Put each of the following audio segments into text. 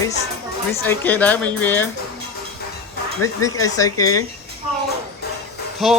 នេះស្អីគេដែរមិញវានេះអីស្អីគេធោ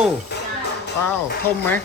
វ៉ាវធំហ្មង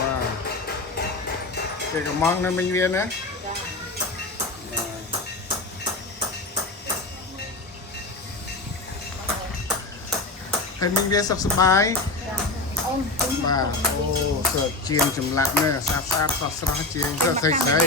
បាទគេកំងនៅមិញវាណាហើយមិញវាសុខសប្បាយបាទអូសើជាងចម្លាក់នេះស្អាតស្រស់ជាងទៅស្អីស្អី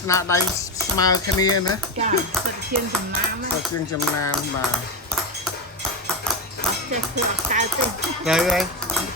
ស្នាដៃស្មើគ្នាណាចាសិតជាងចំណានសិតជាងចំណានបាទចេះធ្វើកៅទេទៅហើយ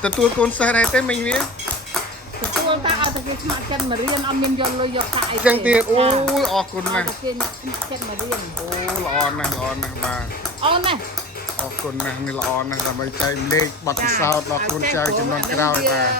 ទទួលកូនសិស្សដែរទេមិញវាទទួលតាឲ្យតែគេស្ម័គ្រចិត្តមករៀនអត់មានយកលុយយកកាក់អីចឹងទៀតអូយអរគុណណាស់តែគេស្ម័គ្រចិត្តមករៀនអូល្អណាស់បាទអូនណាអរគុណណាស់នេះល្អណាស់ដើម្បីចែកម្លែកបទពិសោធន៍ដល់កូនចៅចំនួនក្រោយបាទ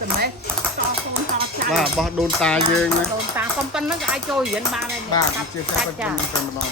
សម្រាប់តកូនតចៅបាទបោះដូនតាយើងណាដូនតាកុំប៉ុណ្្នឹងក៏អាចចូលរៀនបានដែរបាទជាសាច់តែម្ដងបាទ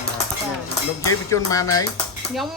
លោកយាយបញ្ជូនបានហើយខ្ញុំ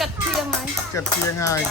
ចិត្តជាងហើយចិត្តជាងហើយ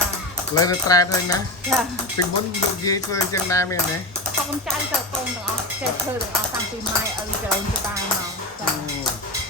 លើនៅត្រែតហើយណាចាពីមុនលោកយាយធ្វើអញ្ចឹងដែរមែនទេកូនចៅទៅកូនទាំងអស់ចេះធ្វើទាំងអស់តាំងពីម៉ែឪចូលទៅបានមកចា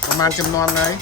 ប្រហែលចំនួនហើយ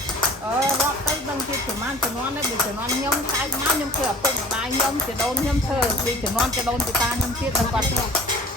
រាប់ទៅដឹងជាចំនួននេះពីចំនួនខ្ញុំខៅមកខ្ញុំធ្វើឪពុកម្ដាយខ្ញុំជីដូនខ្ញុំធ្វើពីចំនួនជីដូនជីតាខ្ញុំទៀតដល់គាត់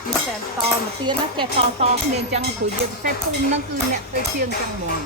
នេះតែតមកទៀតណាចេះតគ្នាអញ្ចឹងព្រោះយើងពិសេសភូមិហ្នឹងគឺអ្នកទៅជាងអញ្ចឹងហ្មង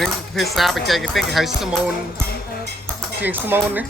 នឹងភាសាបច្ចេកទេសគេហៅស្មូនជាងស្មូនណា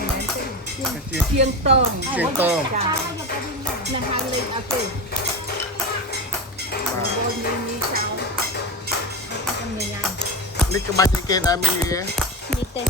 ជាងតងចាណាហៅលេងអត់ទេបាទនេះចៅនេះក្បាច់គេដែរមានវានេះទេ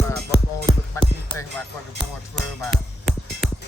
បាទបងប្អូនក្បាច់នេះទេបាទគាត់កំពុងធ្វើបាទ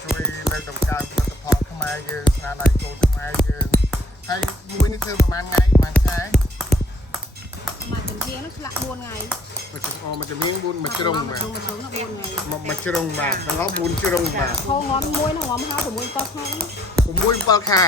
ជួយលើកតម្កើងផលិតផលខ្មែរយើងស្នាដៃកូនខ្មែរយើងហើយមួយនេះធ្វើប្រហែលថ្ងៃប្រហែលខែមកជំនាញនោះឆ្លាក់4ថ្ងៃមកជំនាញ4មួយជ្រុងបាទមួយជ្រុងបាទទាំងអស់4ជ្រុងបាទហងំមួយហងំហៅ6 7ខែ6 7ខែ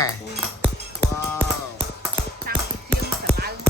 វ៉ាវតាំងពីជាងសាឡាវមក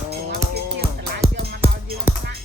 អូជាងសាឡាវយកមកដល់យើងឆ្លាក់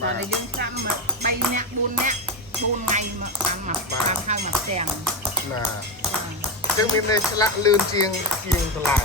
បាទយើងឆ្លាក់មក3នាក់4នាក់4ថ្ងៃមកបានមកបានហៅមកផ្ទាំងណាចឹងមានតែឆ្លាក់លឿនជាងតឡាវ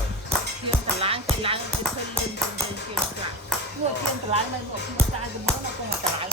ជាងឡើងគឺធ្វើលឿនជាងឆ្លាក់នោះជាងតឡាវនៅក្នុងផ្សារជំនួសនៅក្នុងតឡាវ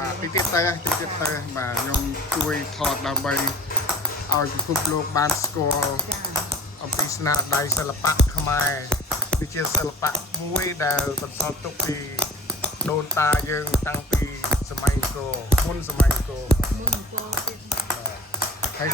បាទតិចទៀតទៅបាទខ្ញុំជួយថតដើម្បីឲ្យពិភពលោកបានស្គាល់អំពីស្នាដៃសិល្បៈខ្មែរវាជាសិល្បៈមួយដែលបន្សល់ទុកពីដូនតាយើងតាំងពីសម័យអង្គរមុនសម័យអង្គរទៀតហើយ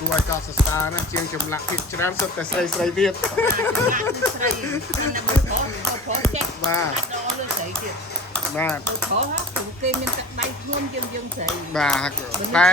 គួរឲ្យកោតសរសើរណាជាងចម្លាក់ភាគច្រើនសុទ្ធតែស្រីទៀតស្រីនៅប្រុសចេះបាទដល់លើស្រីទៀតបាទប្រុសព្រោះគេមានទឹកដៃធ្ងន់យើងស្រីបាទតែស្អា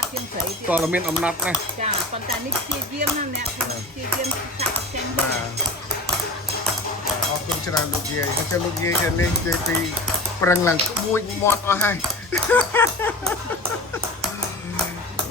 តជាងស្រីទៀតក៏មានអំណត់ណាចាប៉ុន្តែនេះព្យាយាមណាអ្នកព្យាយាមចាក់ចេញបាទអរគុណច្រើនលោកយាយហើយលោកយាយខាងនេះនិយាយពីប្រឹងឡើងក្មួយមាត់អស់ហើយ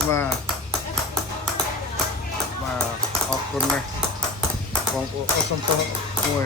បាទអរគុណណាស់បងប្អូនអរសុំទោសមួយ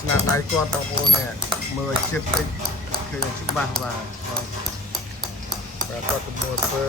ស្នាដៃគាត់បងប្អូននេះមើលចិត្តតិចឃើញច្បាស់បាទគាត់កំពុងធ្វើ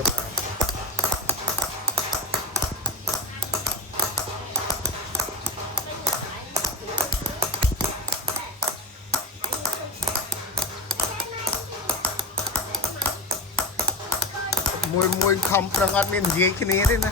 មួយខំប្រឹងអត់មាននិយាយគ្នាទេណានិ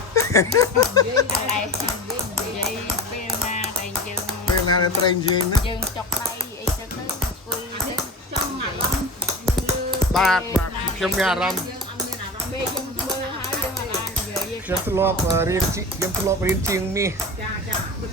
យាយពេលណាតែត្រូវនិយាយណាយើងចុកដៃអីទៅអង្គុយចង់អារម្មណ៍បាទខ្ញុំមានអារម្មណ៍យើងអត់មានអារម្មណ៍ពេលយើងមើលហើយយើងអត់អាចនិយាយខ្ញុំធ្លាប់រៀនជាងមាសចា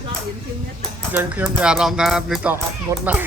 ធ្លាប់រៀនជាងមាសចឹងខ្ញុំមានអារម្មណ៍ថានេះតអត់មុតណាស់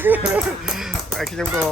ហើយខ្ញុំក៏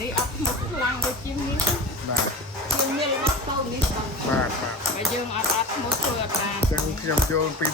នេះអត់មុតខ្លាំងដូចជាងមាសបាទជាងមាសរបស់កូននេះបាទបើយើងអត់មុតធ្វើអត់បានចឹងខ្ញុំយល់ពី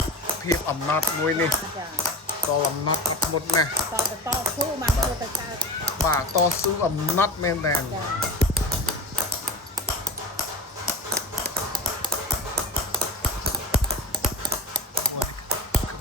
ភាពអំណត់មួយនេះតអំណត់អត់មុតណាស់តស៊ូបានធ្វើទៅកើតបាទតស៊ូអំណត់មែនតើក្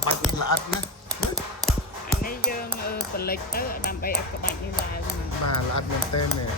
បាច់ល្អិតណានេះ នេះយើងបលិចទៅដើម្បីឲ្យក្បាច់នេះឡើង បាទល្អិតមែនទែននេះ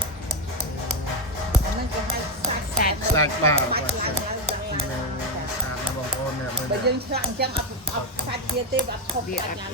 ហ្នឹងគេហៅសាច់ សាច់បាទ បាច់ឡើងឡើងឡើង ស្អាតណាស់បងប្អូននេះមើល បើយើងឆ្លាក់អញ្ចឹងអត់សាច់ទៀតទេវាអត់ខុសវាអត់ឡើង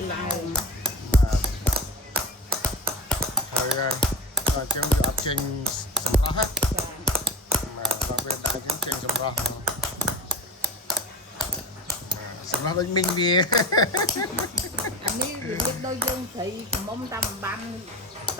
ហើយអញ្ចឹងវាអត់ចេញសម្រស់ហ៎បាទដល់ពេលដាក់អញ្ចឹងចេញសម្រស់មកសម្រស់ដូចមីងវា អានេះវាដូចយើងស្រីមុំតាមបាន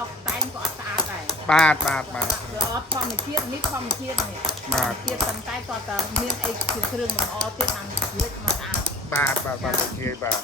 តុបតែងក៏អត់ស្អាតដែរ បាទ ល្អធម្មជាតិនេះធម្មជាតិនេះ បាទ ជាតិប៉ុន្តែក៏តែមានអីជាគ្រឿងលម្អទៀតតាមលិចមកស្អាត បាទនិយាយបាទ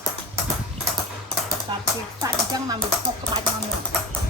តែជាសាច់អញ្ចឹងមកវាខុសក្បាច់មកនេះ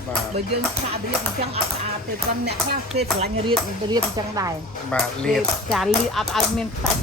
បាទ បើយើងឆាករៀបអញ្ចឹងអត់ស្អាតទេប៉ុន្តែអ្នកខ្លះគេឆ្លាញ់រៀបអញ្ចឹងដែរ បាទលៀប ការលាអត់ឲ្យមានខ្សាច់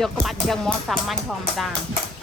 យកក្បាច់អញ្ចឹងមកសាមញ្ញធម្មតា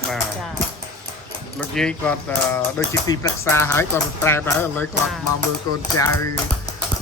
បាទ ចា លោកយាយគាត់ដូចជាទីប្រឹក្សាហើយគាត់ប្រែទៅឥឡូវគាត់មកមើលកូនចៅ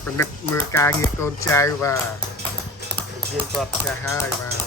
ពិនិត្យមើលការងារកូនចៅបាទលោកយាយគាត់ចាស់ហើយបាទ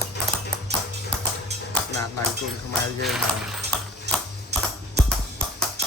ណាស់ដៃកូនខ្មែរយើងបាទ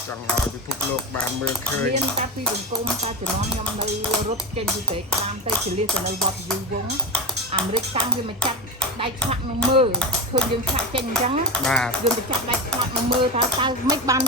ចង់ឲ្យពិភពលោកបានមើលឃើញ មានតែពីសង្គមតែជំនាន់ខ្ញុំនៅរត់ចេញពីព្រៃក្តាមទៅជលៀសទៅនៅវត្តយូរវងអាមេរិកតាំងវាមកចាត់ដៃឆ្លាក់នឹងមើលឃើញយើងឆ្លាក់ចេញអញ្ចឹង បាទ យើងទៅចាប់ដៃឆ្លាក់មកមើលថាតើមិនបាន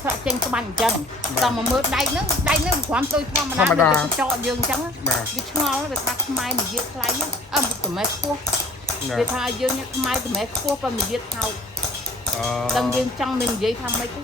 ឆ្លាក់ចេញក្បាច់អញ្ចឹងតើមកមើលដៃហ្នឹងគ្រាន់ទុយធម្មតាទៅចោតយើងអញ្ចឹងវាឆ្ងល់វាថាខ្មែរនិយាយថ្លៃអឺតែមិនខ្ពស់វាថាយើងខ្មែរតែមិនខ្ពស់ក៏និយាយថោកដឹងយើងចង់មាននិយាយថាម៉េចទេ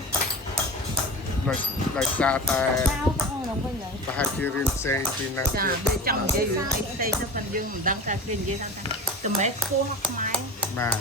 ដោយសារតែ តើហ្នឹងវិញហើយ ប្រហែលជារឿងផ្សេងពីនឹង ចា ទៀត វាចង់និយាយរឿងអីផ្សេងទៅប៉ុន្តែយើងមិនដឹងថាគេនិយាយថាតែមិនខ្ពស់ខ្មែរ បាទ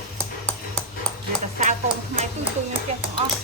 វាតែសើកូនខ្មែរទូចេះទាំងអស់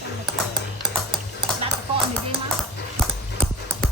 ដាក់តកនិយាយមក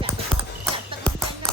ចាក់ទឹកចាក់ទឹកមកចេញទៅ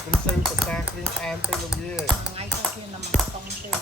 ខ្ញុំសិនភាសាគ្រឿងអានទៅលោកយាយ ថ្ងៃទៅគេនំតុងទេ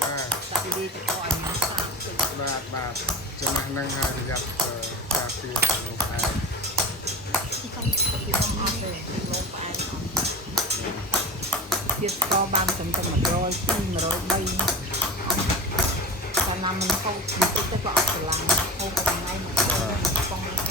បាទ ដាក់ពីទៅក៏ឲ្យមានសាទៅ បាទចំណេះហ្នឹងហើយប្រយ័ត្នការពារលោកឯង ពីខ្ញុំអត់ទេលោកផ្អែមអត់ទៀតក៏បានចំទៅ100 200 300តែណាមិនហូបបន្តិចទៅក៏អត់ឆ្លាញ់ហូបថ្ងៃមកបងទៅអ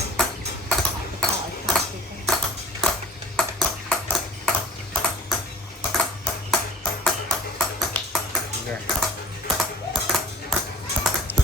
ត់ទៅឲ្យខាតទៀត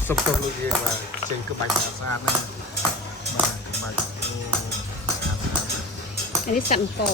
សុំទោសលោកយាយបាទចេញក្បាច់ស្អាតហ្នឹងបាទក្បាច់អូស្អាត อันนี้สันกอ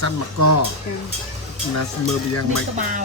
សាន់មកក จ้ะ ណាមើលយ៉ាង នេះ ម៉េច ក្បាល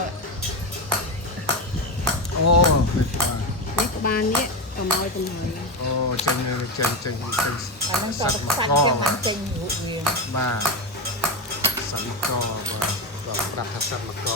អូនេះបាទ นี่กบานนี้ก็มาไว้ตรงไหน អូចេញ អាហ្នឹងក៏សាច់ចឹងមិនចេញរូបវា បាទសាន់មកកបាទប្រាប់ថាសាន់មកក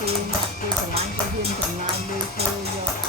គេឆ្លាញ់គេហ៊ានចំណាយលុយធ្វើយក